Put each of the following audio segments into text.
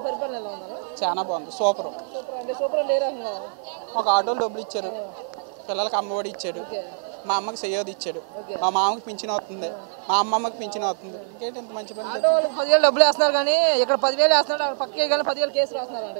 గారి పరిపాలన ఎలా ఉందా? చాలా బాగుంది, సూపర్. సూపర్ అంటే ఏ రకంగా? ఒక ఆటోలు డబ్బులు ఇచ్చారు, పిల్లలకి అమ్మఒడి ఇచ్చాడు, మా అమ్మకి చెయ్యది ఇచ్చాడు, మా మామకి పింఛన్ అవుతుంది, మా అమ్మమ్మకి పింఛన్ అవుతుంది. ఇంకేంటి ఇంత మంచి పని? ఆటో వాళ్ళకి 10,000 డబ్బులు వేస్తున్నారు కానీ ఇక్కడ 10,000 వేస్తున్నాడు, అక్కడ పక్కే కానీ 10,000 కేసు రాస్తున్నారు అంట.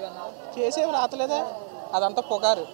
కేసు ఏం రాతలేదా? అదంతా పొగారు,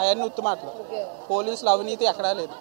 అవన్నీ ఉత్తు మాటలు. పోలీసులు అవినీతి ఎక్కడా లేదు,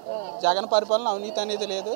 జగన్ పరిపాలన అవినీతి అనేది లేదు.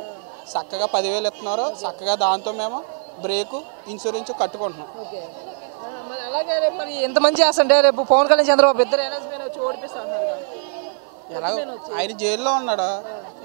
చక్కగా 10,000 ఇస్తున్నారు, చక్కగా దాంతో మేము బ్రేకు ఇన్సూరెన్స్ కట్టుకుంటున్నాం. అలాగే రేపు మరి ఎంత మంచి చేస్తుంటే రేపు పవన్ కళ్యాణ్ చంద్రబాబు ఇద్దరు ఎన్ఎస్పీ వచ్చి ఓడిపిస్తారు. ఎలా ఆయన జైల్లో ఉన్నాడు,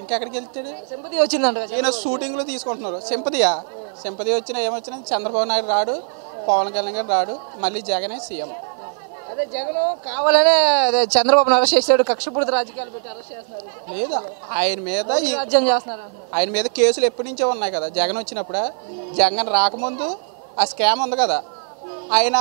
ఇంకెక్కడికి వెళ్తాడు? సింపతి వచ్చిందంట, ఈయన షూటింగ్లో తీసుకుంటున్నారు. సింపతి వచ్చినా ఏమొచ్చినా చంద్రబాబు నాయుడు రాడు, పవన్ కళ్యాణ్ గారు రాడు, మళ్ళీ జగనే సీఎం. అదే జగన్ కావాలనే చంద్రబాబును అరెస్ట్ చేశాడు, కక్షపూరిత రాజకీయాలు పెట్టి అరెస్ట్ చేస్తున్నారు. లేదా ఆయన మీద రాజ్యం చేస్తున్నారు, ఆయన మీద కేసులు ఎప్పటి నుంచో ఉన్నాయి కదా. జగన్ వచ్చినప్పుడు, జగన్ రాకముందు ఆ స్కామ్ ఉంది కదా, ఆయన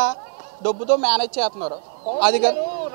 డబ్బుతో మేనేజ్ చేస్తున్నారు. అది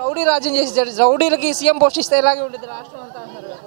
రౌడీ రాజ్యం చేసేసాడు, రౌడీలకి సీఎం పోస్ట్ ఇస్తే ఇలాగే ఉంటుంది రాష్ట్రం అంతా అంటున్నారు.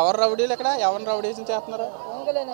ఎవరు రౌడీలు ఇక్కడ ఎవరిని రౌడీజం చేస్తున్నారు?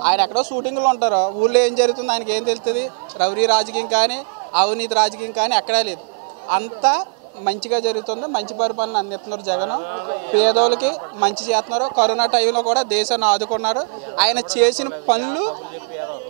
ఆయన ఎక్కడో షూటింగ్లో ఉంటారు, ఊళ్ళో ఏం జరుగుతుంది ఆయనకి ఏం తెలుస్తుంది? రౌడీ రాజకీయం కానీ అవినీతి రాజకీయం కానీ ఎక్కడా లేదు, అంతా మంచిగా జరుగుతుంది. మంచి పరిపాలన అందిస్తున్నారు జగన్, పేదోళ్ళకి మంచి చేస్తున్నారు. కరోనా టైంలో కూడా దేశాన్ని ఆదుకున్నారు. ఆయన చేసిన పనులు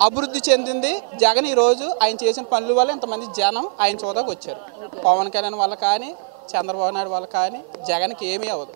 అభివృద్ధి చెందింది జగన్. ఈరోజు ఆయన చేసిన పనుల వల్ల ఇంతమంది జనం ఆయన చూడకు వచ్చారు. పవన్ కళ్యాణ్ వల్ల కానీ చంద్రబాబు నాయుడు వల్ల కానీ జగన్కి ఏమీ అవ్వదు,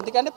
ఎందుకంటే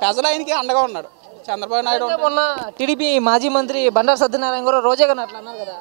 ప్రజలు ఆయనకి అండగా ఉన్నాడు. చంద్రబాబు నాయుడు మొన్న టీడీపీ మాజీ మంత్రి బండారు సత్యనారాయణ కూడా రోజే కానీ అట్లా అన్నారు కదా,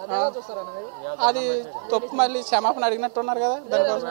అది తప్పు. మళ్ళీ క్షమాపణ అడిగినట్టున్నారు కదా, దానికోసం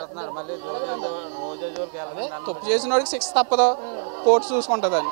తప్పు చేసిన వాడికి శిక్ష తప్పదు, కోర్టు చూసుకుంటుందని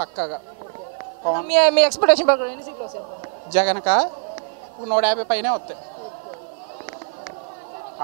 పక్కాగా. మీ ఎక్స్పెక్టేషన్ ప్రకారం ఎన్ని సీట్లు వస్తాయి జగన్కా? 150 పైనే వస్తాయి.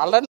ఆల్రెడీ